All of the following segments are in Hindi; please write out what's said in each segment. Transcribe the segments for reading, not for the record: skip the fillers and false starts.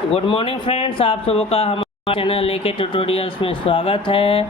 गुड मॉर्निंग फ्रेंड्स, आप सबों का हमारे चैनल लेके ट्यूटोरियल्स में स्वागत है।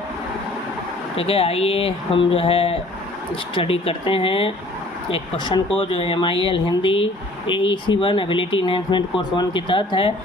ठीक है, आइए हम जो है स्टडी करते हैं एक क्वेश्चन को जो MIL Hindi AEC 1 ability enhancement course 1 के तहत है।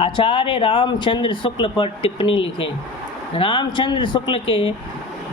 आचार्य रामचंद्र शुक्ल पर टिप्पणी लिखें। रामचंद्र शुक्ल के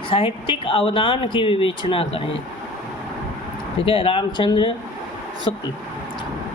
साहित्यिक अवदान की विवेचना करें। ठीक है, रामचंद्र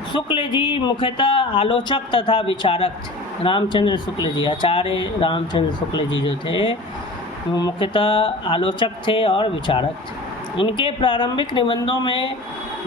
शुक्ल जी मुख्यतः आलोचक तथा विचारक थे। रामचंद्र शुक्ल जी, आचार्य रामचंद्र शुक्ल जी जो थे वो मुख्यतः आलोचक थे और विचारक थे। इनके प्रारंभिक निबंधों में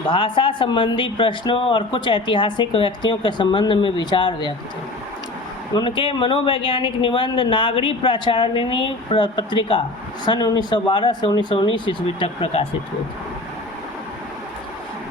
भाषा संबंधी प्रश्नों और कुछ ऐतिहासिक व्यक्तियों के संबंध में विचार व्यक्त थे। उनके मनोवैज्ञानिक निबंध नागरी प्राचारिणी पत्रिका सन 1912 से 1919 ईस्वी तक प्रकाशित हुए थे।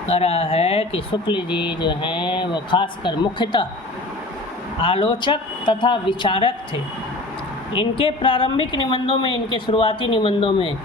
कह रहा है कि शुक्ल जी जो हैं वो खासकर मुख्यतः आलोचक तथा विचारक थे। इनके प्रारंभिक निबंधों में, इनके शुरुआती निबंधों में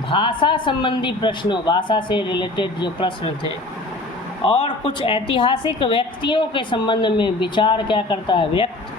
भाषा संबंधी प्रश्नों, भाषा से रिलेटेड जो प्रश्न थे और कुछ ऐतिहासिक व्यक्तियों के संबंध में विचार क्या करता है, व्यक्त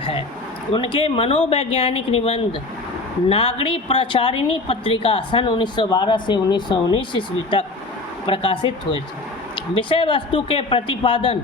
है। उनके मनोवैज्ञानिक निबंध नागरी प्रचारिणी पत्रिका सन 1912 से 1919 ईस्वी तक प्रकाशित हुए थे। विषय वस्तु के प्रतिपादन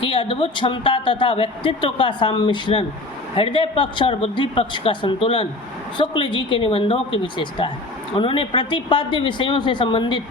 की अद्भुत क्षमता तथा व्यक्तित्व का सम्मिश्रण, हृदय पक्ष और बुद्धि पक्ष का संतुलन शुक्ल जी के निबंधों की विशेषता है। उन्होंने प्रतिपाद्य विषयों से संबंधित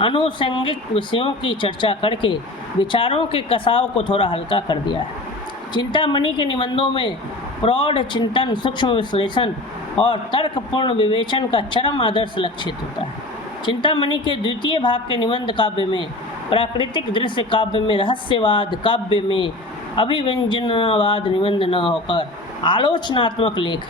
आनुषंगिक विषयों की चर्चा करके विचारों के कसाव को थोड़ा हल्का कर दिया है। चिंतामणि के निबंधों में प्रौढ़ चिंतन, सूक्ष्म विश्लेषण और तर्कपूर्ण विवेचन का चरम आदर्श लक्षित होता है। चिंतामणि के द्वितीय भाग के निबंध काव्य में प्राकृतिक दृश्य, काव्य में रहस्यवाद, काव्य में अभिव्यंजनवाद निबंध न होकर आलोचनात्मक लेख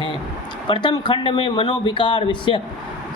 हैं। प्रथम खंड में मनोविकार विषयक,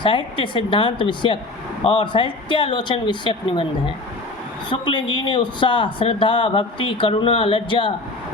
साहित्य सिद्धांत विषयक और साहित्यालोचन विषयक निबंध हैं। शुक्ल जी ने उत्साह, श्रद्धा, भक्ति, करुणा, लज्जा,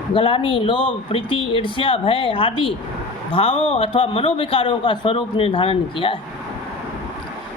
ग्लानि, लोभ, प्रीति, ईर्ष्या, भय आदि भावों अथवा मनोविकारों का स्वरूप निर्धारण किया है।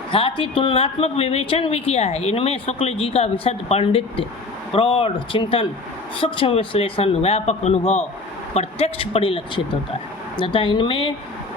साथ ही तुलनात्मक विवेचन भी किया है। इनमें शुक्ल जी का विशद पांडित्य, प्रौढ़ चिंतन, सूक्ष्म विश्लेषण, व्यापक अनुभव प्रत्यक्ष परिलक्षित होता है तथा इनमें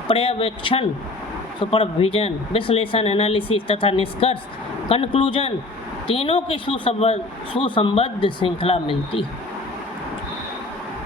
पर्यवेक्षण, सुपरविजन, विश्लेषण, एनालिसिस तथा निष्कर्ष, कंक्लूजन तीनों की सुसंबद्ध श्रृंखला मिलती है।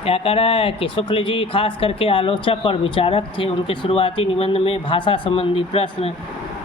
क्या कह रहा है कि शुक्ल जी खास करके आलोचक और विचारक थे। उनके शुरुआती निबंध में भाषा संबंधी प्रश्न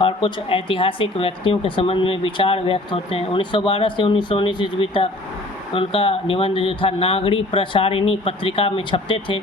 और कुछ ऐतिहासिक व्यक्तियों के संबंध में विचार व्यक्त होते हैं। 1912 से 1919 ईस्वी तक उनका निबंध जो था नागरी प्रचारिणी पत्रिका में छपते थे।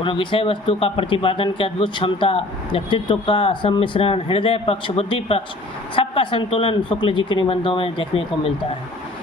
उन विषय वस्तु का प्रतिपादन की अद्भुत क्षमता, व्यक्तित्व का सम्मिश्रण, हृदय पक्ष, बुद्धि पक्ष सबका संतुलन शुक्ल जी के निबंधों में देखने को मिलता है।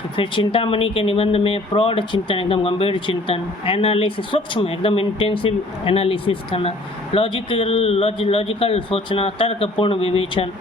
तो फिर चिंतामणि के निबंध में प्रौढ़ चिंतन, एकदम गंभीर चिंतन, एनालिसिस, सूक्ष्म एकदम इंटेंसिव एनालिसिस करना, लॉजिकल सोचना, तर्कपूर्ण विवेचन,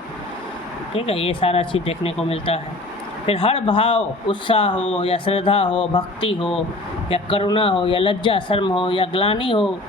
ठीक है, ये सारा चीज़ देखने को मिलता है। फिर हर भाव, उत्साह हो या श्रद्धा हो, भक्ति हो या करुणा हो या लज्जा शर्म हो या ग्लानि हो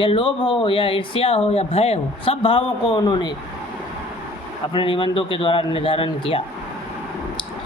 या लोभ हो या ईर्ष्या हो या भय हो, सब भावों को उन्होंने अपने निबंधों के द्वारा निर्धारण किया।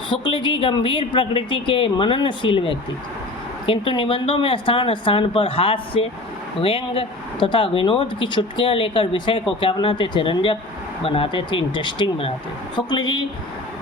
शुक्ल जी गंभीर प्रकृति के मननशील व्यक्ति थे, किंतु निबंधों में स्थान स्थान पर हास्य, व्यंग तथा विनोद की चुटकियाँ लेकर विषय को क्या बनाते थे, रंजक बनाते थे, इंटरेस्टिंग बनाते थे। शुक्ल जी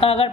का अगर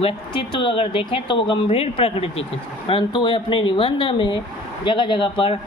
व्यक्तित्व अगर देखें तो वो गंभीर प्रकृति के थे, परंतु वे अपने निबंध में जगह जगह पर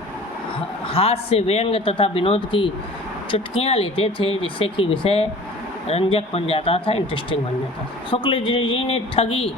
हास्य, व्यंग तथा विनोद की चुटकियाँ लेते थे, जिससे कि विषय रंजक बन जाता था, इंटरेस्टिंग बन जाता था। शुक्ल जी ने ठगी,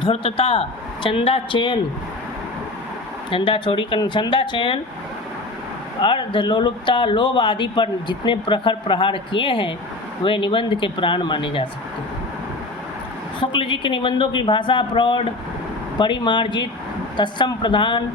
धूर्तता, चंदा चयन, अर्धलोलुपता, लोभ आदि पर जितने प्रखर प्रहार किए हैं वे निबंध के प्राण माने जा सकते हैं। शुक्ल जी के निबंधों की भाषा प्रौढ़, परिमार्जित, तत्सम प्रधान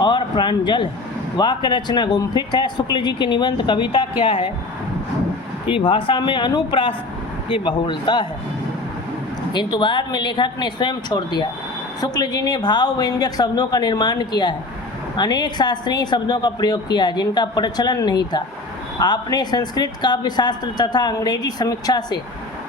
और प्रांजल है। वाक्य रचना गुम्फित है। शुक्ल जी के निबंध कविता क्या है कि भाषा में अनुप्रास की बहुलता है, किंतु बाद में लेखक ने स्वयं छोड़ दिया। शुक्ल जी ने भाव व्यंजक शब्दों का निर्माण किया है, अनेक शास्त्रीय शब्दों का प्रयोग किया है जिनका प्रचलन नहीं था। आपने संस्कृत काव्यशास्त्र तथा अंग्रेजी समीक्षा से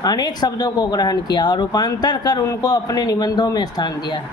अनेक शब्दों को ग्रहण किया और रूपांतर कर उनको अपने निबंधों में स्थान दिया है।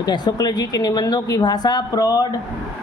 तो क्या शुक्ल जी के निबंधों की भाषा प्रौढ़,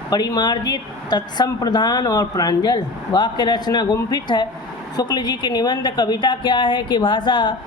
परिमार्जित, तत्सम प्रधान और प्रांजल, वाक्य रचना गुम्फित है। शुक्ल जी के निबंध कविता क्या है कि भाषा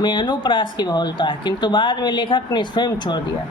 में अनुप्रास की बहुलता है, किंतु बाद में लेखक ने स्वयं छोड़ दिया।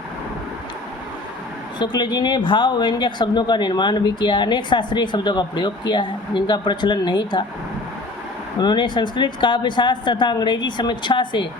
शुक्ल जी ने भाव व्यंजक शब्दों का निर्माण भी किया, अनेक शास्त्रीय शब्दों का प्रयोग किया है जिनका प्रचलन नहीं था। उन्होंने संस्कृत काव्यशास्त्र तथा अंग्रेजी समीक्षा से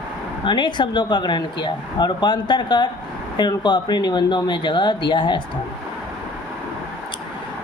अनेक शब्दों का ग्रहण किया और रूपांतर कर फिर उनको अपने निबंधों में जगह दिया है स्थान।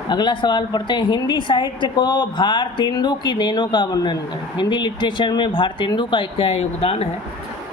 अगला सवाल पढ़ते हैं। हिंदी साहित्य को भारतेंदु की देनों का वर्णन करें। हिंदी लिटरेचर में भारतेंदु का क्या योगदान है,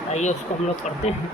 आइए उसको हम लोग पढ़ते हैं।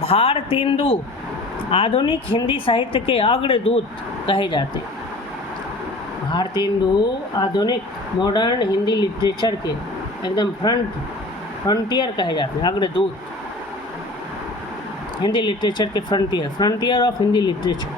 भारतेंदु आधुनिक हिंदी साहित्य के अग्रदूत कहे जाते हैं। भारतेंदु आधुनिक मॉडर्न हिंदी लिटरेचर के एकदम फ्रंटियर कहे जाते हैं, अग्रदूत। हिंदी लिटरेचर के frontier of Hindi literature,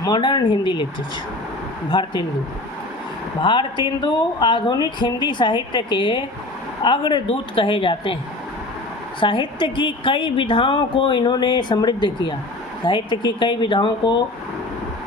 modern Hindi literature. Bharatendu आधुनिक हिंदी साहित्य के अग्रदूत कहे जाते हैं। साहित्य की कई विधाओं को इन्होंने समृद्ध किया। साहित्य की कई विधाओं को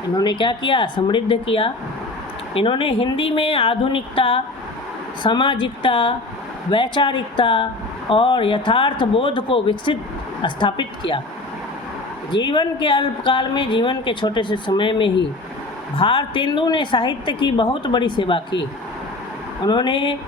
इन्होंने क्या किया, समृद्ध किया। इन्होंने हिंदी में आधुनिकता, सामाजिकता, वैचारिकता और यथार्थ बोध को विकसित स्थापित किया। जीवन के अल्पकाल में, जीवन के छोटे से समय में ही भारतेंदु ने साहित्य की बहुत बड़ी सेवा की। उन्होंने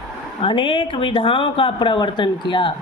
अनेक विधाओं का प्रवर्तन किया।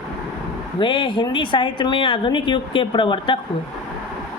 वे हिंदी साहित्य में आधुनिक युग के प्रवर्तक हुए।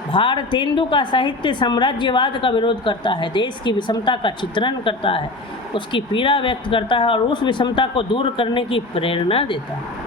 भारतेंदु का साहित्य साम्राज्यवाद का विरोध करता है, देश की विषमता का चित्रण करता है, उसकी पीड़ा व्यक्त करता है और उस विषमता को दूर करने की प्रेरणा देता है।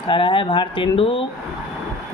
कह रहा है भारतेंदु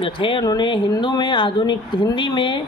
जो थे उन्होंने हिंदी में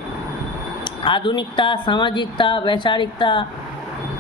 आधुनिकता, सामाजिकता, वैचारिकता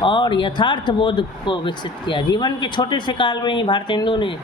और यथार्थ बोध को विकसित किया। जीवन के छोटे से काल में ही भारतेंदु ने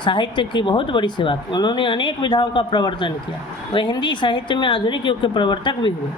साहित्य की बहुत बड़ी सेवा की। उन्होंने अनेक विधाओं का प्रवर्तन किया। वह हिंदी साहित्य में आधुनिक युग के प्रवर्तक भी हुए।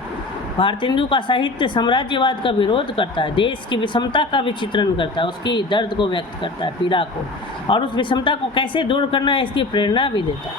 भारतेंदु का साहित्य साम्राज्यवाद का विरोध करता है, देश की विषमता का भी चित्रण करता है, उसकी दर्द को व्यक्त करता है, पीड़ा को, और उस विषमता को कैसे दूर करना है इसकी प्रेरणा भी देता है।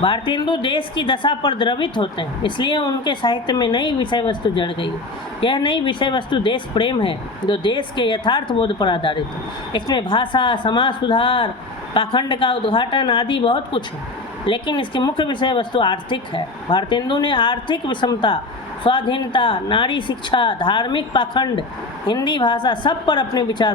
भारतेंदु देश की दशा पर द्रवित होते हैं, इसलिए उनके साहित्य में नई विषय वस्तु जड़ गई है। यह नई विषय वस्तु देश प्रेम है जो देश के यथार्थ बोध पर आधारित है। इसमें भाषा, समाज सुधार, पाखंड का उद्घाटन आदि बहुत कुछ है, लेकिन इसकी मुख्य विषय वस्तु आर्थिक है। भारतेंदु ने आर्थिक विषमता, स्वाधीनता, नारी शिक्षा, धार्मिक पाखंड, हिंदी भाषा सब पर अपने विचार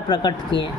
प्रकट किए।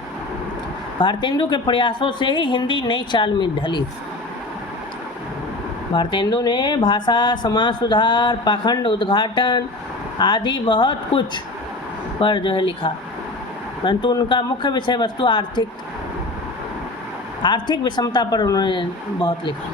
भारतेंदु के प्रयासों से ही हिंदी नई चाल में ढली। भारतेंदु ने भाषा, समाज सुधार, पाखंड उद्घाटन आदि बहुत कुछ पर जो है लिखा, परंतु उनका मुख्य विषय वस्तु आर्थिक विषमता पर उन्होंने बहुत लिखा।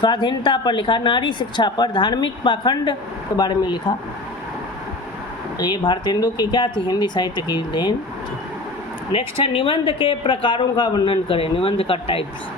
स्वाधीनता पर लिखा, नारी शिक्षा पर, धार्मिक पाखंड के बारे में लिखा। तो ये भारतेंदु की क्या थी, हिंदी साहित्य की देन थी। नेक्स्ट है निबंध के प्रकारों का वर्णन करें। निबंध का टाइप्स।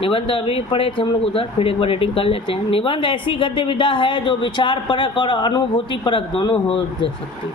निबंध अभी पढ़े थे हम लोग उधर, फिर एक बार रेटिंग कर लेते हैं। निबंध ऐसी गद्य विधा है जो विचार परक और अनुभूति परक दोनों हो सकती है।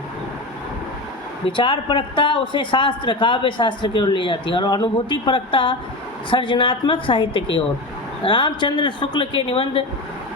विचार परकता उसे शास्त्र, काव्य शास्त्र की ओर ले जाती है और अनुभूति परकता सृजनात्मक साहित्य की ओर। रामचंद्र शुक्ल के निबंध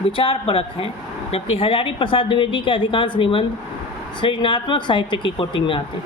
विचार परक हैं, जबकि हजारी प्रसाद द्विवेदी के अधिकांश निबंध सृजनात्मक साहित्य की कोटि में आते हैं।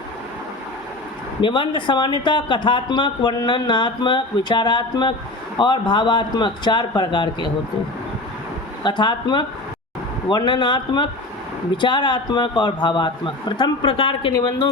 निबंध सामान्यतः कथात्मक, वर्णनात्मक, विचारात्मक और भावात्मक चार प्रकार के होते हैं। कथात्मक, वर्णनात्मक, विचारात्मक और भावात्मक। प्रथम प्रकार के निबंधों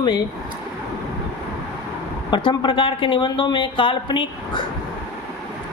में काल्पनिक,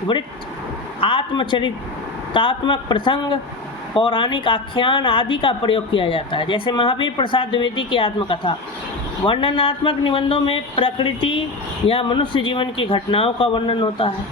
वृत्त, आत्मचरितात्मक प्रसंग, पौराणिक आख्यान आदि का प्रयोग किया जाता है, जैसे महावीर प्रसाद द्विवेदी की आत्मकथा। वर्णनात्मक निबंधों में प्रकृति या मनुष्य जीवन की घटनाओं का वर्णन होता है।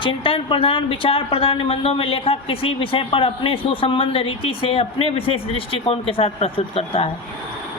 चिंतन प्रधान, विचार प्रधान निबंधों में लेखक किसी विषय पर अपने सुसंबद्ध रीति से अपने विशेष दृष्टिकोण के साथ प्रस्तुत करता है।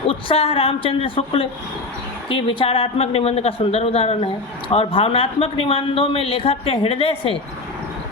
उत्साह रामचंद्र शुक्ल की विचारात्मक निबंध का सुंदर उदाहरण है। और भावनात्मक निबंधों में लेखक के हृदय से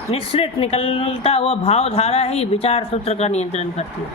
निश्रित निकलता हुआ भावधारा ही विचार सूत्र का नियंत्रण करती है।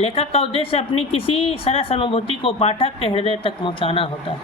लेखक का उद्देश्य अपनी किसी सरस अनुभूति को पाठक के हृदय तक पहुंचाना होता है।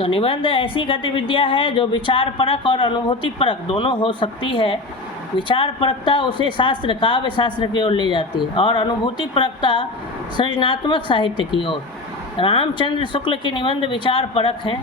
तो निबंध ऐसी गतिविधियाँ है जो विचार परक और अनुभूति परक दोनों हो सकती है। विचार परकता उसे शास्त्र काव्य शास्त्र की ओर ले जाती है और अनुभूति परकता सृजनात्मक साहित्य की ओर। रामचंद्र शुक्ल के निबंध विचार परक हैं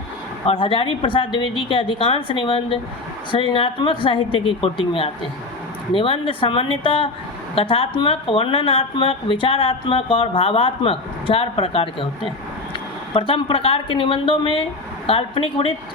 और हजारी प्रसाद द्विवेदी के अधिकांश निबंध सृजनात्मक साहित्य की कोटि में आते हैं। निबंध सामान्यतः कथात्मक, वर्णनात्मक, विचारात्मक और भावात्मक 4 प्रकार के होते हैं। प्रथम प्रकार के निबंधों में काल्पनिक वृत्त,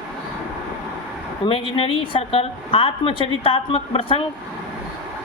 इमेजिनरी सर्कल, आत्मचरितात्मक प्रसंग,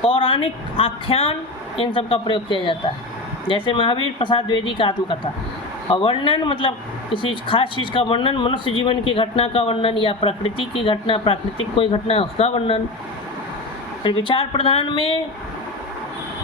पौराणिक आख्यान, इन सब का प्रयोग किया जाता है। जैसे महावीर प्रसाद द्विवेदी का आत्मकथा। और वर्णन मतलब किसी खास चीज़ का वर्णन, मनुष्य जीवन की घटना का वर्णन या प्रकृति की घटना, प्राकृतिक कोई घटना उसका वर्णन। फिर विचार प्रधान में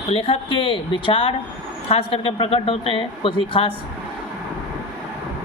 लेखक के विचार खास करके प्रकट होते हैं किसी खास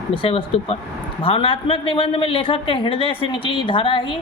विषय वस्तु पर। भावनात्मक निबंध में लेखक के हृदय से निकली धारा ही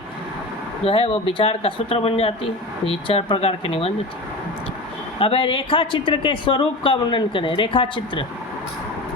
जो है वो विचार का सूत्र बन जाती है। तो ये 4 प्रकार के निबंध थे। अब रेखा चित्र के स्वरूप का वर्णन करें। रेखा चित्र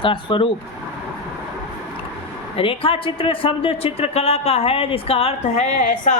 का स्वरूप। रेखा चित्र शब्द चित्रकला का है, जिसका अर्थ है ऐसा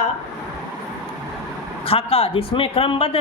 खाका जिसमें क्रमबद्ध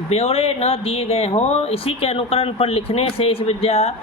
ब्यौरे न दिए गए हों। इसी के अनुकरण पर लिखने से इस विद्या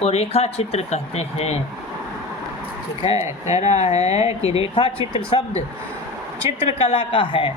को रेखा चित्र कहते हैं। ठीक है, कह रहा है कि रेखा चित्र शब्द चित्रकला का है,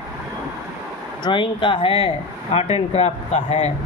ड्राइंग का है, आर्ट एंड क्राफ्ट का है,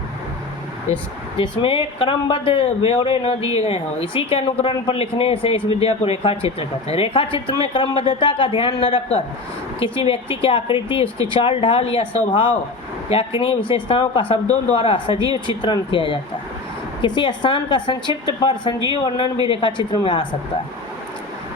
जिसमें क्रमबद्ध ब्यौरे न दिए गए हों। इसी के अनुकरण पर लिखने से इस विद्या को रेखा चित्र कहते हैं। रेखा चित्र में क्रमबद्धता का ध्यान न रखकर किसी व्यक्ति की आकृति, उसकी चाल ढाल या स्वभाव या किन्हीं विशेषताओं का शब्दों द्वारा सजीव चित्रण किया जाता है। किसी स्थान का संक्षिप्त पर संजीव वर्णन भी रेखा चित्र में आ सकता है।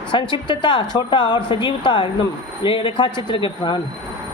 संक्षिप्तता, छोटा और सजीवता एकदम रेखा चित्र के प्राण।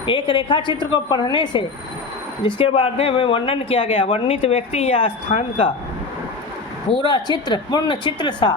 एक रेखा चित्र को पढ़ने से जिसके बारे में वर्णन किया गया वर्णित व्यक्ति या स्थान का पूरा चित्र, पूर्ण चित्र सा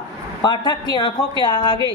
पाठक की आंखों के आगे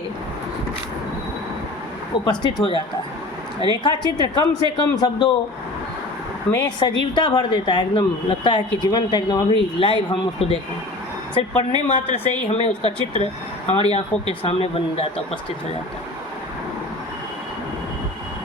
उपस्थित हो जाता है। रेखा चित्र कम से कम शब्दों में सजीवता भर देता है। एकदम लगता है कि जीवंत, एकदम अभी लाइव हम उसको देखें। सिर्फ पढ़ने मात्र से ही हमें उसका चित्र हमारी आंखों के सामने बन जाता, उपस्थित हो जाता है।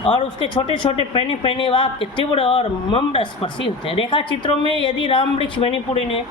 और उसके छोटे छोटे पैने पैने वाक्य तीव्र और मम्र स्पर्शी होते हैं। रेखा चित्रों में यदि राम वृक्ष बेनीपुरी ने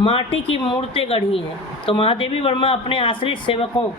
माटी की मूर्तें गढ़ी हैं तो महादेवी वर्मा अपने आश्रित सेवकों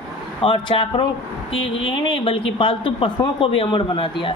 और चाकरों की ही नहीं बल्कि पालतू पशुओं को भी अमर बना दिया है।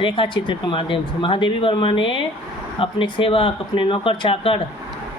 रेखा चित्र के माध्यम से महादेवी वर्मा ने अपने सेवक, अपने नौकर चाकर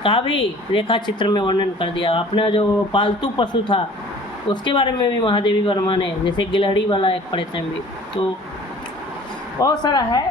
का भी रेखा चित्र में वर्णन कर दिया। अपना जो पालतू पशु था उसके बारे में भी महादेवी वर्मा ने, जैसे गिलहरी वाला एक पढ़े थे भी। तो बहुत सारा है।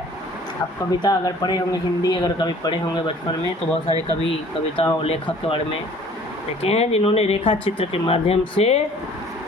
आप कविता अगर पढ़े होंगे, हिंदी अगर कभी पढ़े होंगे बचपन में, तो बहुत सारे कविताओं लेखक के बारे में देखे हैं जिन्होंने रेखा चित्र के माध्यम से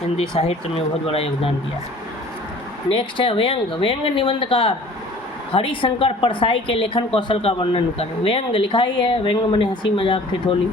हिंदी साहित्य में बहुत बड़ा योगदान दिया। नेक्स्ट है व्यंग। व्यंग निबंधकार हरिशंकर परसाई के लेखन कौशल का वर्णन करें। व्यंग लिखा ही है, व्यंग माने हंसी मजाक ठिठोली।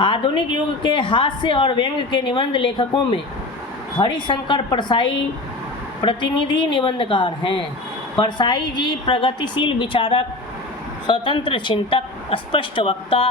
आधुनिक युग के हास्य और व्यंग के निबंध लेखकों में हरिशंकर परसाई प्रतिनिधि निबंधकार हैं। परसाई जी प्रगतिशील विचारक, स्वतंत्र चिंतक, स्पष्ट वक्ता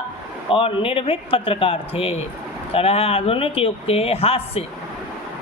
और निर्भीक पत्रकार थे। कह रहा है आधुनिक युग के हास्य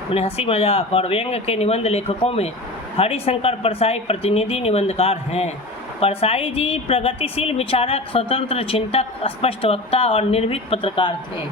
माने हंसी मजाक और व्यंग के निबंध लेखकों में हरिशंकर परसाई प्रतिनिधि निबंधकार हैं। परसाई जी प्रगतिशील विचारक, स्वतंत्र चिंतक, स्पष्ट वक्ता और निर्भीक पत्रकार थे।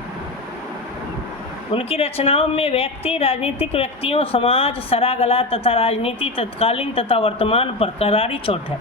उनकी रचनाओं में व्यक्ति, राजनीतिक व्यक्तियों, समाज, सरागला तथा राजनीति तत्कालीन तथा वर्तमान पर करारी चोट है।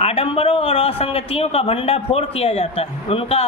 आडंबरों और असंगतियों का भंडाफोड़ किया जाता है। उनका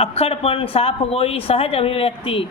अक्खड़पन, साफगोई, सहज अभिव्यक्ति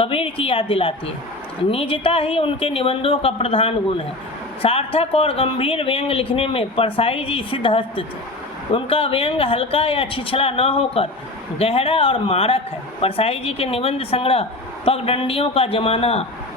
कबीर की याद दिलाती है। निजता ही उनके निबंधों का प्रधान गुण है। सार्थक और गंभीर व्यंग लिखने में परसाई जी सिद्धहस्त थे। उनका व्यंग हल्का या छिछला न होकर गहरा और मारक है। परसाई जी के निबंध संग्रह पगडंडियों का जमाना,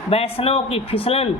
वैष्णव की फिसलन,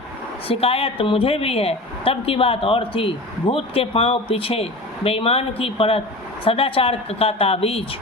शिकायत मुझे भी है, तब की बात और थी, भूत के पांव पीछे, बेईमान की परत, सदाचार का ताबीज,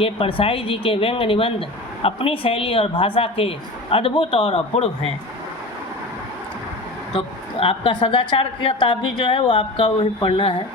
ये परसाई जी के व्यंग निबंध अपनी शैली और भाषा के अद्भुत और अपूर्व हैं। तो आपका सदाचार का ताबीज जो है वो आपका वही पढ़ना है,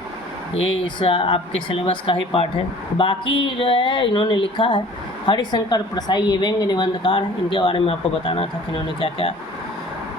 ये इस आपके सिलेबस का ही पार्ट है। बाकी जो है इन्होंने लिखा है हरिशंकर परसाई, ये व्यंग निबंधकार हैं। इनके बारे में आपको बताना था कि इन्होंने क्या क्या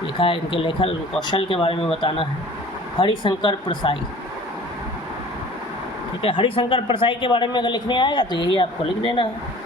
लिखा है, इनके लेखन कौशल के बारे में बताना है। हरिशंकर परसाई, ठीक है, हरिशंकर परसाई के बारे में अगर लिखने आएगा तो यही आपको लिख देना है।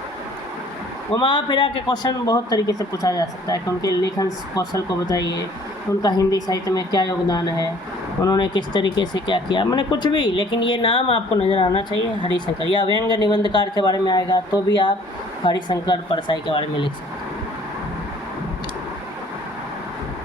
घुमा फिरा के क्वेश्चन बहुत तरीके से पूछा जा सकता है कि उनके लेखन कौशल को बताइए, उनका हिंदी साहित्य में क्या योगदान है, उन्होंने किस तरीके से क्या किया, मैंने कुछ भी, लेकिन ये नाम आपको नज़र आना चाहिए हरिशंकर। या व्यंग निबंधकार के बारे में आएगा तो भी आप हरिशंकर परसाई के बारे में लिख सकते हैं।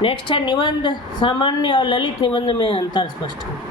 नेक्स्ट है निबंध। सामान्य और ललित निबंध में अंतर स्पष्ट है।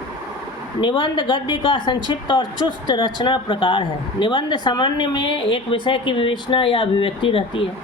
निबंध गद्य का संक्षिप्त और चुस्त रचना प्रकार है। निबंध सामान्य में एक विषय की विवेचना या अभिव्यक्ति रहती है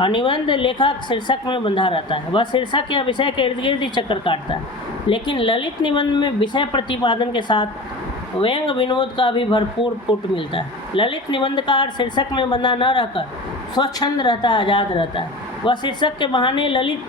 और निबंध लेखक शीर्षक में बंधा रहता है, वह शीर्षक या विषय के इर्द गिर्द ही चक्कर काटता है। लेकिन ललित निबंध में विषय प्रतिपादन के साथ व्यंग विनोद का भी भरपूर पुट मिलता है। ललित निबंधकार शीर्षक में बंधा न रहकर स्वच्छंद रहता है, आज़ाद रहता है। वह शीर्षक के बहाने ललित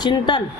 चिंतन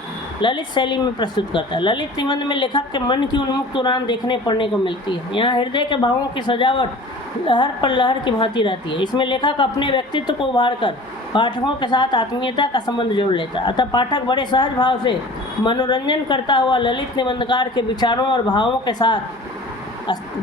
ललित शैली में प्रस्तुत करता है। ललित निबंध में लेखक के मन की उन्मुक्त उड़ान देखने पढ़ने को मिलती है। यहाँ हृदय के भावों की सजावट लहर पर लहर की भांति रहती है। इसमें लेखक अपने व्यक्तित्व को उभार कर पाठकों के साथ आत्मीयता का संबंध जोड़ लेता है। अतः पाठक बड़े सहज भाव से मनोरंजन करता हुआ ललित निबंधकार के विचारों और भावों के साथ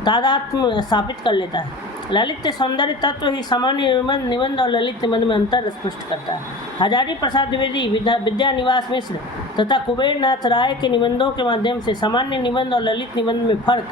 तादात्म्य स्थापित कर लेता है। ललित सौंदर्य तत्व ही सामान्य निबंध और ललित निबंध में अंतर स्पष्ट करता है। हजारी प्रसाद द्विवेदी, विद्यानिवास मिश्र तथा कुबेर नाथ राय के निबंधों के माध्यम से सामान्य निबंध और ललित निबंध में फर्क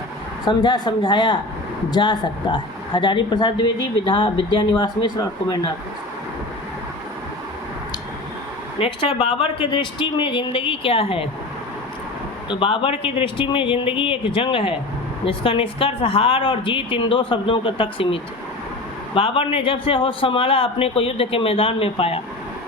समझाया जा सकता है। हजारी प्रसाद द्विवेदी, विद्यानिवास मिश्र और कुबेर नाथ मिश्र। नेक्स्ट है बाबर की दृष्टि में जिंदगी क्या है। तो बाबर की दृष्टि में जिंदगी एक जंग है जिसका निष्कर्ष हार और जीत इन दो शब्दों तक सीमित है। बाबर ने जब से होश संभाला अपने को युद्ध के मैदान में पाया।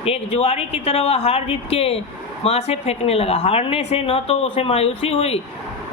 एक जुआरी की तरह वह हार जीत के मासे फेंकने लगा। हारने से न तो उसे मायूसी हुई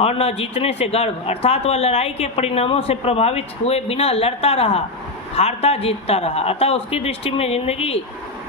और न जीतने से गर्व, अर्थात वह लड़ाई के परिणामों से प्रभावित हुए बिना लड़ता रहा, हारता जीतता रहा। अतः उसकी दृष्टि में जिंदगी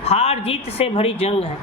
हार जीत से भरी जंग है।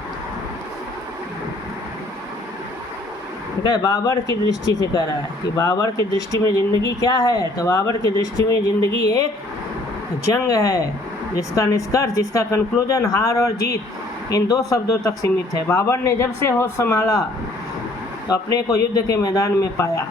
ठीक है, बाबर की दृष्टि से कह रहा है कि बाबर की दृष्टि में जिंदगी क्या है। तो बाबर की दृष्टि में जिंदगी एक जंग है जिसका निष्कर्ष, जिसका कंक्लूजन हार और जीत इन दो शब्दों तक सीमित है। बाबर ने जब से होश संभाला तो अपने को युद्ध के मैदान में पाया।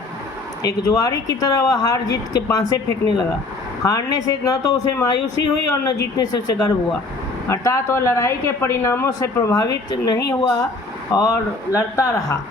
एक जुआरी की तरह वह हार जीत के पांसे फेंकने लगा। हारने से न तो उसे मायूसी हुई और न जीतने से उसे गर्व हुआ, अर्थात वह लड़ाई के परिणामों से प्रभावित नहीं हुआ और लड़ता रहा।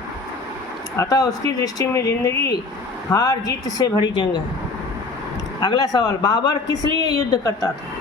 अतः उसकी दृष्टि में जिंदगी हार जीत से भरी जंग है। अगला सवाल, बाबर किस लिए युद्ध करता था।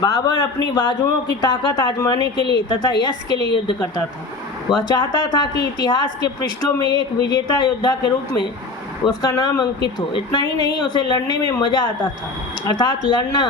बाबर अपनी बाजुओं की ताकत आजमाने के लिए तथा यश के लिए युद्ध करता था। वह चाहता था कि इतिहास के पृष्ठों में एक विजेता योद्धा के रूप में उसका नाम अंकित हो। इतना ही नहीं, उसे लड़ने में मज़ा आता था, अर्थात लड़ना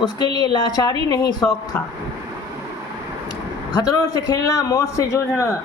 उसके लिए लाचारी नहीं, शौक था। खतरों से खेलना, मौत से जूझना,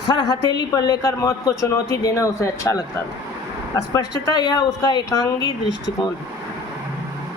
सर हथेली पर लेकर मौत को चुनौती देना उसे अच्छा लगता था। स्पष्टतः यह उसका एकांगी दृष्टिकोण है।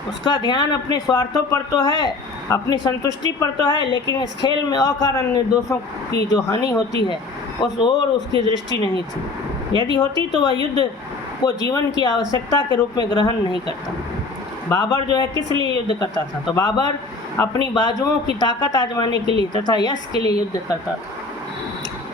उसका ध्यान अपने स्वार्थों पर तो है, अपनी संतुष्टि पर तो है, लेकिन इस खेल में अकारण निर्दोषों की जो हानि होती है उस ओर उसकी दृष्टि नहीं थी। यदि होती तो वह युद्ध को जीवन की आवश्यकता के रूप में ग्रहण नहीं करता। बाबर जो है किस लिए युद्ध करता था। तो बाबर अपनी बाजुओं की ताकत आजमाने के लिए तथा यश के लिए युद्ध करता था।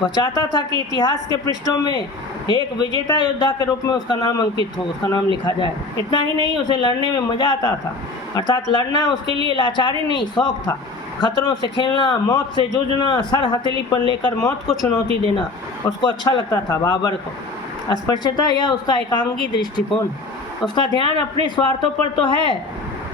वह चाहता था कि इतिहास के पृष्ठों में एक विजेता योद्धा के रूप में उसका नाम अंकित हो, उसका नाम लिखा जाए। इतना ही नहीं, उसे लड़ने में मज़ा आता था, अर्थात लड़ना उसके लिए लाचारी नहीं, शौक था। खतरों से खेलना, मौत से जूझना, सर हथेली पर लेकर मौत को चुनौती देना उसको अच्छा लगता था। बाबर को स्पष्टतः यह उसका एकांगी दृष्टिकोण है। उसका ध्यान अपने स्वार्थों पर तो है,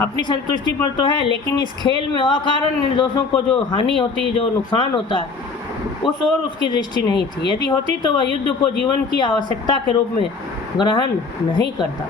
अपनी संतुष्टि पर तो है, लेकिन इस खेल में अकारण निर्दोषों को जो हानि होती है, जो नुकसान होता है, उस ओर उसकी दृष्टि नहीं थी। यदि होती तो वह युद्ध को जीवन की आवश्यकता के रूप में ग्रहण नहीं करता।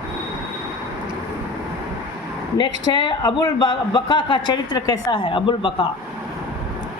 नेक्स्ट है अबुल बका का चरित्र कैसा है। अबुल बका,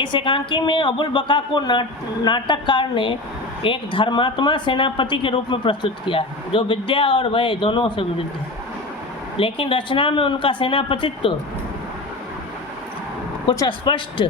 इस एकांकी में अबुल बका को नाटककार ने एक धर्मात्मा सेनापति के रूप में प्रस्तुत किया है जो विद्या और वय दोनों से विरुद्ध है, लेकिन रचना में उनका सेनापतित्व कुछ स्पष्ट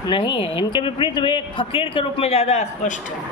नहीं है। इनके विपरीत वे एक फकीर के रूप में ज़्यादा स्पष्ट हैं।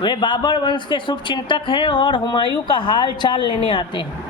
वे बाबर वंश के शुभ चिंतक हैं और हुमायूं का हाल चाल लेने आते हैं।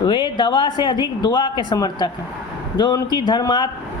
वे दवा से अधिक दुआ के समर्थक हैं जो उनकी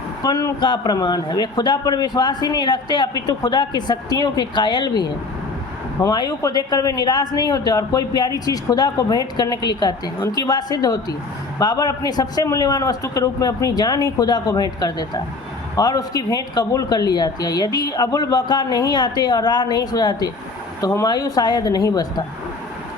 खुदापन का प्रमाण है। वे खुदा पर विश्वास ही नहीं रखते अपितु खुदा की शक्तियों के कायल भी हैं। हुमायूं को देखकर वे निराश नहीं होते और कोई प्यारी चीज़ खुदा को भेंट करने के लिए कहते हैं। उनकी बात सिद्ध होती है। बाबर अपनी सबसे मूल्यवान वस्तु के रूप में अपनी जान ही खुदा को भेंट कर देता है और उसकी भेंट कबूल कर ली जाती है। यदि अबुल बका नहीं आते और राह नहीं सुझाते तो हुमायूं शायद नहीं बचता।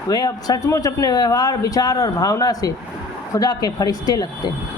वे अब सचमुच अपने व्यवहार, विचार और भावना से खुदा के फरिश्ते लगते हैं।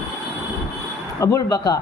अबुल बका।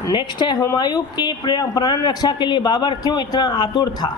नेक्स्ट है, हुमायूं की प्राण रक्षा के लिए बाबर क्यों इतना आतुर था।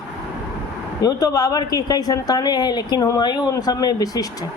यूँ तो बाबर की कई संतानें हैं, लेकिन हुमायूं उन सब में विशिष्ट है।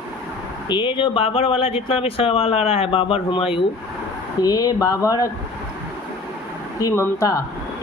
ये जो बाबर वाला जितना भी सवाल आ रहा है, बाबर हुमायूं, ये बाबर की ममता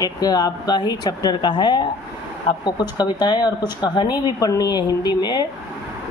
एक आपका ही चैप्टर का है। आपको कुछ कविताएं और कुछ कहानी भी पढ़नी है हिंदी में,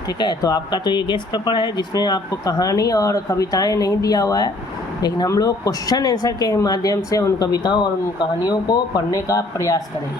ठीक है। तो आपका तो ये गेस्ट पेपर है जिसमें आपको कहानी और कविताएं नहीं दिया हुआ है, लेकिन हम लोग क्वेश्चन आंसर के माध्यम से उन कविताओं और उन कहानियों को पढ़ने का प्रयास करेंगे।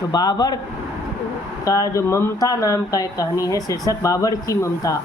तो बाबर का जो ममता नाम का एक कहानी है, शीर्षक बाबर की ममता,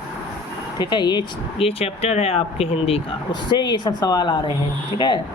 ठीक है। ये चैप्टर है आपके हिंदी का, उससे ये सब सवाल आ रहे हैं, ठीक है।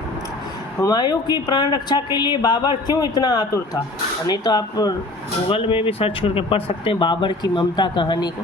हुमायूं की प्राण रक्षा के लिए बाबर क्यों इतना आतुर था। नहीं तो आप गूगल में भी सर्च करके पढ़ सकते हैं बाबर की ममता कहानी को,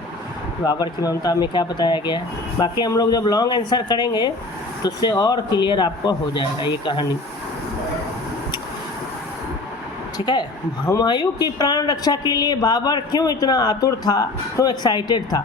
बाबर की ममता में क्या बताया गया है। बाकी हम लोग जब लॉन्ग आंसर करेंगे तो उससे और क्लियर आपको हो जाएगा ये कहानी, ठीक है। हुमायूं की प्राण रक्षा के लिए बाबर क्यों इतना आतुर था, क्यों एक्साइटेड था।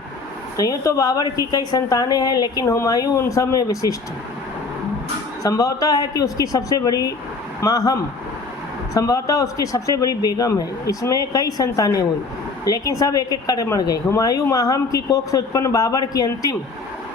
तो यूँ तो बाबर की कई संतानें हैं, लेकिन हुमायूं उन सब में विशिष्ट है। संभवतः है कि उसकी सबसे बड़ी माहम, संभवतः उसकी सबसे बड़ी बेगम है। इसमें कई संतानें हुई, लेकिन सब एक एक कर मर गई। हुमायूं माहम की कोख से उत्पन्न बाबर की अंतिम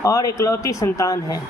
और इकलौती संतान है,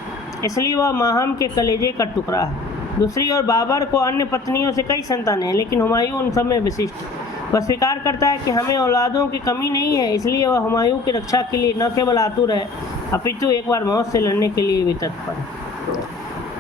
इसलिए वह माहम के कलेजे का टुकड़ा है। दूसरी ओर बाबर को अन्य पत्नियों से कई संतानें हैं, लेकिन हुमायूं उन सब में विशिष्ट। वह स्वीकार करता है कि हमें औलादों की कमी नहीं है, इसलिए वह हुमायूं की रक्षा के लिए न केवल आतुर है अपितु एक बार मौत से लड़ने के लिए भी तत्पर है।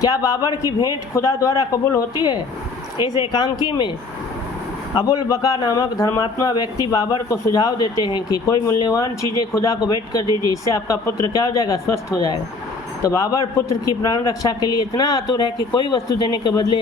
क्या बाबर की भेंट खुदा द्वारा कबूल होती है। इस एकांकी में अबुल बका नामक धर्मात्मा व्यक्ति बाबर को सुझाव देते हैं कि कोई मूल्यवान चीज़ें खुदा को भेंट कर दीजिए, इससे आपका पुत्र क्या हो जाएगा, स्वस्थ हो जाएगा। तो बाबर पुत्र की प्राण रक्षा के लिए इतना आतुर है कि कोई वस्तु देने के बदले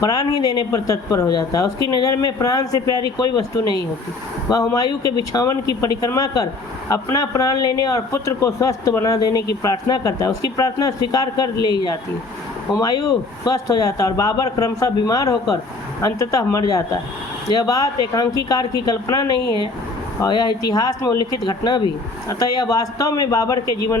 प्राण ही देने पर तत्पर हो जाता है। उसकी नज़र में प्राण से प्यारी कोई वस्तु नहीं होती। वह हुमायूं के बिछावन की परिक्रमा कर अपना प्राण लेने और पुत्र को स्वस्थ बना देने की प्रार्थना करता है। उसकी प्रार्थना स्वीकार कर ली जाती है। हुमायूं स्वस्थ हो जाता है और बाबर क्रमशः बीमार होकर अंततः मर जाता है। यह बात एकांकीकार की कल्पना नहीं है और यह इतिहास में उल्लिखित घटना भी, अतः यह वास्तव में बाबर के जीवन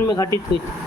में घटित हुई थी।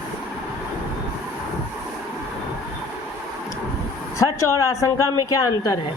सच और आशंका में क्या अंतर है।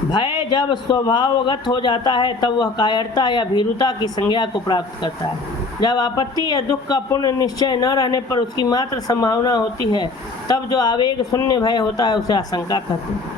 भय जब स्वभावगत हो जाता है तब वह कायरता या भीरुता की संज्ञा को प्राप्त करता है। जब आपत्ति या दुख का पूर्ण निश्चय न रहने पर उसकी मात्र संभावना होती है, तब जो आवेग शून्य भय होता है उसे आशंका कहते हैं।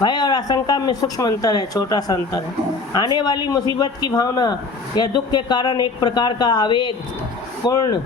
भय और आशंका में सूक्ष्म अंतर है, छोटा सा अंतर है। आने वाली मुसीबत की भावना या दुख के कारण एक प्रकार का आवेग पूर्ण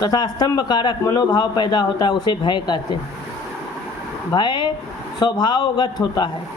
तथा स्तंभ कारक मनोभाव पैदा होता है, उसे भय कहते हैं। भय स्वभावगत होता है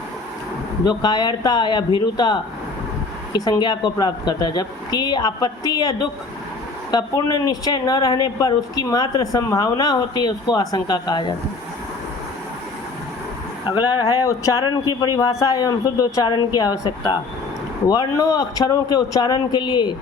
जो कायरता या भीरुता की संज्ञा को प्राप्त करता है, जबकि आपत्ति या दुख का पूर्ण निश्चय न रहने पर उसकी मात्र संभावना होती है, उसको आशंका कहा जाता है। अगला है उच्चारण की परिभाषा एवं शुद्ध उच्चारण की आवश्यकता। वर्णों अक्षरों के उच्चारण के लिए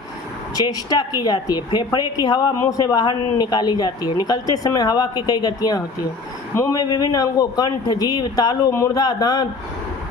चेष्टा की जाती है। फेफड़े की हवा मुंह से बाहर निकाली जाती है। निकलते समय हवा की कई गतियाँ होती हैं। मुंह में विभिन्न अंगों कंठ, जीभ, तालु, मुर्दा, दांत,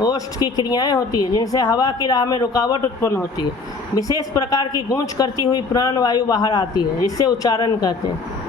ओष्ठ की क्रियाएं होती हैं, जिनसे हवा की राह में रुकावट उत्पन्न होती है। विशेष प्रकार की गूंज करती हुई प्राण वायु बाहर आती है, जिससे उच्चारण कहते हैं।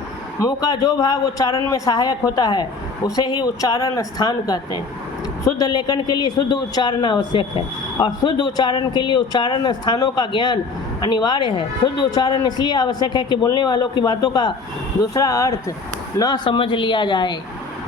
मुंह का जो भाग उच्चारण में सहायक होता है उसे ही उच्चारण स्थान कहते हैं। शुद्ध लेखन के लिए शुद्ध उच्चारण आवश्यक है और शुद्ध उच्चारण के लिए उच्चारण स्थानों का ज्ञान अनिवार्य है। शुद्ध उच्चारण इसलिए आवश्यक है कि बोलने वालों की बातों का दूसरा अर्थ न समझ लिया जाए।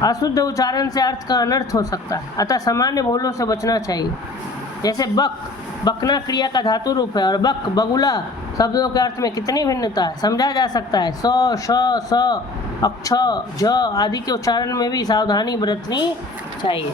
अशुद्ध उच्चारण से अर्थ का अनर्थ हो सकता है, अतः सामान्य भूलों से बचना चाहिए। जैसे बक, बकना क्रिया का धातु रूप है और बक, बगुला शब्दों के अर्थ में कितनी भिन्नता है समझा जा सकता है। स, श, स, अक्ष, ज आदि के उच्चारण में भी सावधानी बरतनी चाहिए।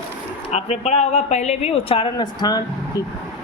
आपने पढ़ा होगा पहले भी उच्चारण स्थान की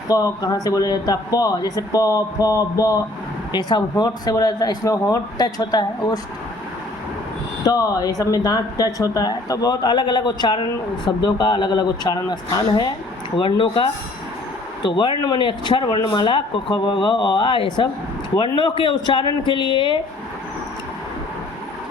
प कहाँ से बोला जाता है, प, जैसे प, फ, ब, ये सब होंठ से बोला जाता है। इसमें होंठ टच होता है, ओष्ठ तो ये सब में दांत टच होता है। तो बहुत अलग अलग उच्चारण, शब्दों का अलग अलग उच्चारण स्थान है वर्णों का। तो वर्ण माने अक्षर, वर्णमाला क ख ग घ अ आ, ये सब वर्णों के उच्चारण के लिए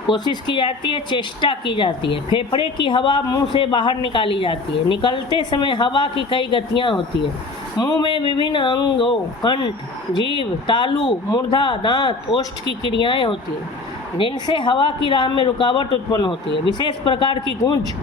कोशिश की जाती है, चेष्टा की जाती है। फेफड़े की हवा मुंह से बाहर निकाली जाती है। निकलते समय हवा की कई गतियां होती है। मुंह में विभिन्न अंगों, कंठ, जीभ, तालु, मूर्धा, दांत, ओष्ठ की क्रियाएं होती हैं, जिनसे हवा की राह में रुकावट उत्पन्न होती है। विशेष प्रकार की गूंज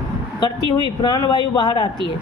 करती हुई प्राणवायु बाहर आती है,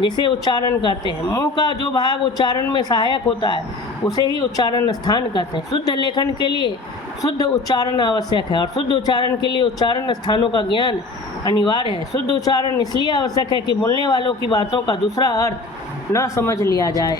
जिसे उच्चारण कहते हैं। मुंह का जो भाग उच्चारण में सहायक होता है उसे ही उच्चारण स्थान कहते हैं। शुद्ध लेखन के लिए शुद्ध उच्चारण आवश्यक है और शुद्ध उच्चारण के लिए उच्चारण स्थानों का ज्ञान अनिवार्य है। शुद्ध उच्चारण इसलिए आवश्यक है कि बोलने वालों की बातों का दूसरा अर्थ न समझ लिया जाए,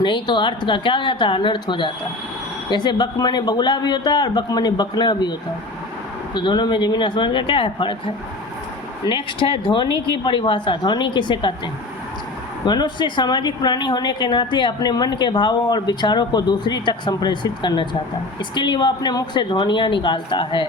नहीं तो अर्थ का क्या हो जाता है, अनर्थ हो जाता है। जैसे बक मने बगुला भी होता है और बक मने बकना भी होता है, तो दोनों में जमीन आसमान का क्या है, फर्क है। नेक्स्ट है ध्वनि की परिभाषा। ध्वनि किसे कहते हैं? मनुष्य सामाजिक प्राणी होने के नाते अपने मन के भावों और विचारों को दूसरी तक संप्रेषित करना चाहता है। इसके लिए वह अपने मुख से ध्वनियाँ निकालता है।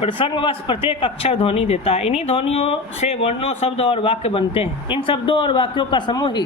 प्रसंगवश प्रत्येक अक्षर ध्वनि देता है। इन्हीं ध्वनियों से वर्णों, शब्द और वाक्य बनते हैं। इन शब्दों और वाक्यों का समूह ही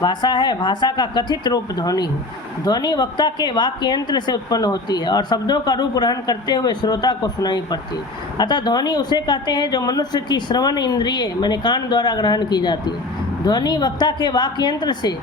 भाषा है। भाषा का कथित रूप ध्वनि है। ध्वनि वक्ता के वाक्य यंत्र से उत्पन्न होती है और शब्दों का रूप ग्रहण करते हुए श्रोता को सुनाई पड़ती है। अतः ध्वनि उसे कहते हैं जो मनुष्य की श्रवण इंद्रिय माने कान द्वारा ग्रहण की जाती है। ध्वनि वक्ता के वाक्य यंत्र से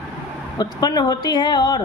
उत्पन्न होती है और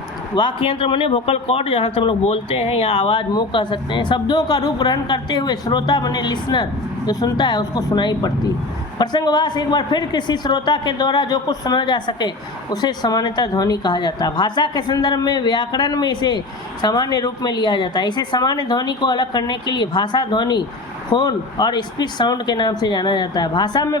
वाक्य यंत्र माने वोकल कॉर्ड, जहाँ से हम लोग बोलते हैं या आवाज़ मुँह कह सकते हैं। शब्दों का रूप ग्रहण करते हुए श्रोता माने लिसनर जो सुनता है उसको सुनाई पड़ती है। प्रसंगवास एक बार फिर किसी श्रोता के द्वारा जो कुछ सुना जा सके उसे सामान्यतः ध्वनि कहा जाता है। भाषा के संदर्भ में व्याकरण में इसे सामान्य रूप में लिया जाता है। इसे सामान्य ध्वनि को अलग करने के लिए भाषा ध्वनि, फोन और स्पीच साउंड के नाम से जाना जाता है। भाषा में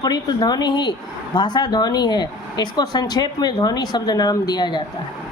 प्रयुक्त ध्वनि ही भाषा ध्वनि है। इसको संक्षेप में ध्वनि शब्द नाम दिया जाता है।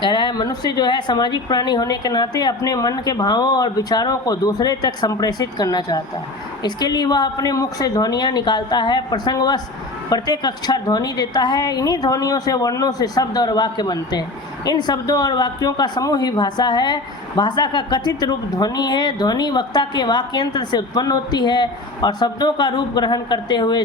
कह रहा है मनुष्य जो है सामाजिक प्राणी होने के नाते अपने मन के भावों और विचारों को दूसरे तक संप्रेषित करना चाहता है। इसके लिए वह अपने मुख से ध्वनियाँ निकालता है। प्रसंगवश प्रत्येक अक्षर ध्वनि देता है। इन्हीं ध्वनियों से वर्णों से शब्द और वाक्य बनते हैं। इन शब्दों और वाक्यों का समूह ही भाषा है। भाषा का कथित रूप ध्वनि है। ध्वनि वक्ता के वाक्य यंत्र से उत्पन्न होती है और शब्दों का रूप ग्रहण करते हुए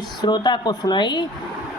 श्रोता को सुनाई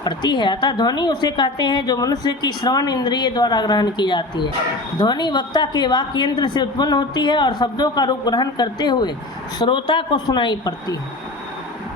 पड़ती है। अतः ध्वनि उसे कहते हैं जो मनुष्य की श्रवण इंद्रिय द्वारा ग्रहण की जाती है। ध्वनि वक्ता के वाक्य यंत्र से उत्पन्न होती है और शब्दों का रूप ग्रहण करते हुए श्रोता को सुनाई पड़ती है।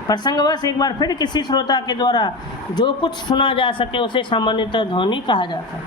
प्रसंगवश एक बार फिर किसी श्रोता के द्वारा जो कुछ सुना जा सके उसे सामान्यतः ध्वनि कहा जाता है।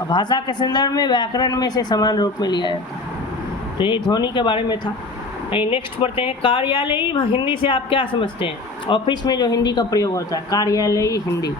और भाषा के संदर्भ में व्याकरण में से समान रूप में लिया जाता है। तो यही ध्वनि के बारे में था। नेक्स्ट पढ़ते हैं कार्यालयी हिंदी से आप क्या समझते हैं? ऑफिस में जो हिंदी का प्रयोग होता है, कार्यालयी हिंदी।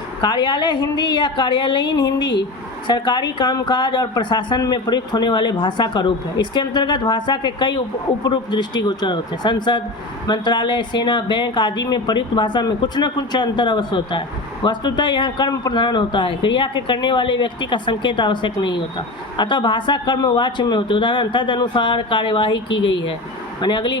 कार्यालय हिंदी या कार्यालयीन हिंदी सरकारी कामकाज और प्रशासन में प्रयुक्त होने वाले भाषा का रूप है। इसके अंतर्गत भाषा के कई उपरूप दृष्टिगोचर होते हैं। संसद, मंत्रालय, सेना, बैंक आदि में प्रयुक्त भाषा में कुछ न कुछ अंतर अवश्य होता है। वस्तुतः यहाँ कर्म प्रधान होता है। क्रिया के करने वाले व्यक्ति का संकेत आवश्यक नहीं होता। अतः भाषा कर्मवाच्य में होती है। उदाहरण तद अनुसार कार्यवाही की गई है, माने अगली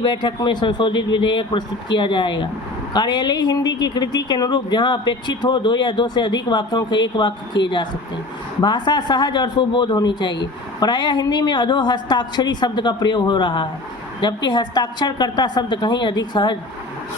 बैठक में संशोधित विधेयक प्रस्तुत किया जाएगा। कार्यालयी हिंदी की कृति के अनुरूप जहाँ अपेक्षित हो 2 या 2 से अधिक वाक्यों के एक वाक्य किए जा सकते हैं। भाषा सहज और सुबोध होनी चाहिए। प्रायः हिंदी में अधो हस्ताक्षरी शब्द का प्रयोग हो रहा है, जबकि हस्ताक्षरकर्ता शब्द कहीं अधिक सहज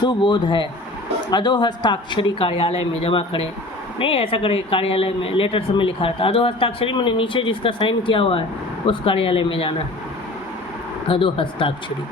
सुबोध है। अधो हस्ताक्षरी कार्यालय में जमा करें, नहीं ऐसा करें। कार्यालय में लेटर्स में लिखा रहता है। अधो हस्ताक्षरी मैंने नीचे जिसका साइन किया हुआ है उस कार्यालय में जाना है। अधो हस्ताक्षरी,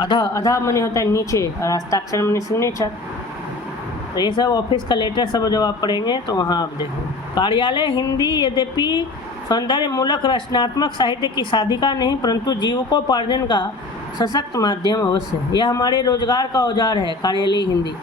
अधा मने होता है नीचे और हस्ताक्षर मने सिग्नेचर। तो ये सब ऑफिस का लेटर सब जब आप पढ़ेंगे तो वहाँ आप देखें। कार्यालय हिंदी यद्यपि सौंदर्य मूलक रचनात्मक साहित्य की साधिका नहीं, परंतु जीविकोपार्जन का सशक्त माध्यम अवश्य है। यह हमारे रोजगार का औजार है। कार्यालय हिंदी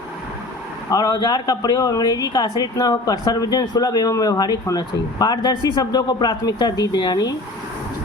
और औजार का प्रयोग अंग्रेजी का आश्रित न होकर सर्वजन सुलभ एवं व्यवहारिक होना चाहिए। पारदर्शी शब्दों को प्राथमिकता दी जानी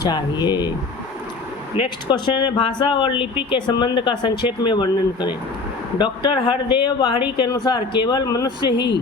चाहिए। नेक्स्ट क्वेश्चन है भाषा और लिपि के संबंध का संक्षेप में वर्णन करें। डॉक्टर हरदेव बाहरी के अनुसार केवल मनुष्य ही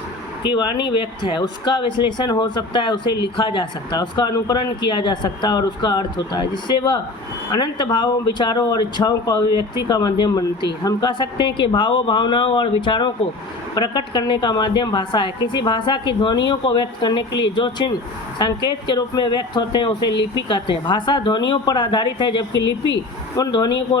की वाणी व्यक्त है उसका विश्लेषण हो सकता है, उसे लिखा जा सकता है, उसका अनुकरण किया जा सकता है और उसका अर्थ होता है, जिससे वह अनंत भावों, विचारों और इच्छाओं को अभिव्यक्ति का माध्यम बनती है। हम कह सकते हैं कि भावों, भावनाओं और विचारों को प्रकट करने का माध्यम भाषा है। किसी भाषा की ध्वनियों को व्यक्त करने के लिए जो चिन्ह संकेत के रूप में व्यक्त होते हैं उसे लिपि कहते हैं। भाषा ध्वनियों पर आधारित है, जबकि लिपि उन ध्वनियों को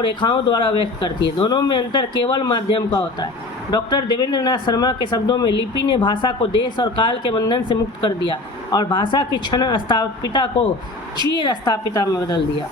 रेखाओं द्वारा व्यक्त करती है। दोनों में अंतर केवल माध्यम का होता है। डॉक्टर देवेंद्र नाथ शर्मा के शब्दों में लिपि ने भाषा को देश और काल के बंधन से मुक्त कर दिया और भाषा की क्षण स्थापिता को चिर स्थापिता में बदल दिया।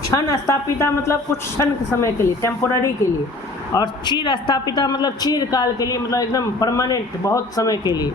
क्षण स्थापिता मतलब कुछ क्षण के समय के लिए, टेम्पोररी के लिए, और चिर स्थापिता मतलब चिर काल के लिए, मतलब एकदम परमानेंट, बहुत समय के लिए।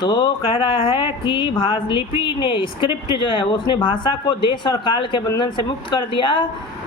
तो कह रहा है कि लिपि ने, स्क्रिप्ट जो है वो उसने भाषा को देश और काल के बंधन से मुक्त कर दिया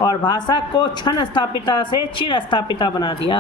और भाषा को क्षण स्थापिता से चिर स्थापिता बना दिया।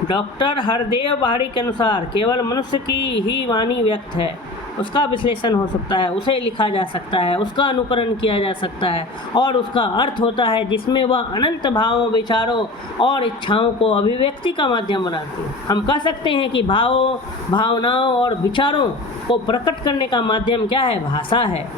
डॉक्टर हरदेव बाहरी के अनुसार केवल मनुष्य की ही वाणी व्यक्त है, उसका विश्लेषण हो सकता है, उसे लिखा जा सकता है, उसका अनुकरण किया जा सकता है और उसका अर्थ होता है, जिसमें वह अनंत भावों, विचारों और इच्छाओं को अभिव्यक्ति का माध्यम बनाती है। हम कह सकते हैं कि भावों, भावनाओं और विचारों को प्रकट करने का माध्यम क्या है? भाषा है।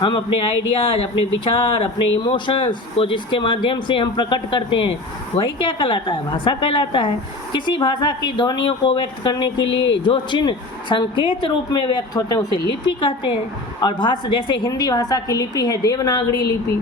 हम अपने आइडियाज़, अपने विचार, अपने इमोशंस को जिसके माध्यम से हम प्रकट करते हैं वही क्या कहलाता है? भाषा कहलाता है। किसी भाषा की ध्वनियों को व्यक्त करने के लिए जो चिन्ह संकेत रूप में व्यक्त होते हैं उसे लिपि कहते हैं। और भाषा, जैसे हिंदी भाषा की लिपि है देवनागरी लिपि,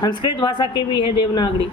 संस्कृत भाषा की भी है देवनागरी।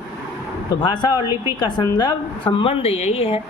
तो भाषा और लिपि का संबंध यही है।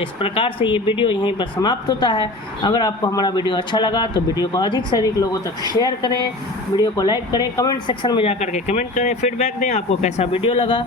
इस प्रकार से ये वीडियो यहीं पर समाप्त होता है। अगर आपको हमारा वीडियो अच्छा लगा तो वीडियो को अधिक से अधिक लोगों तक शेयर करें, वीडियो को लाइक करें, कमेंट सेक्शन में जाकर के कमेंट करें, फीडबैक दें आपको कैसा वीडियो लगा।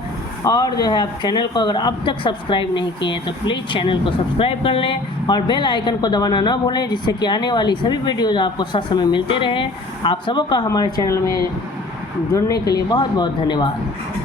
और जो है आप चैनल को अगर अब तक सब्सक्राइब नहीं किए हैं तो प्लीज़ चैनल को सब्सक्राइब कर लें और बेल आइकन को दबाना ना भूलें, जिससे कि आने वाली सभी वीडियोज़ आपको सही समय मिलते रहें। आप सबों का हमारे चैनल में जुड़ने के लिए बहुत बहुत धन्यवाद।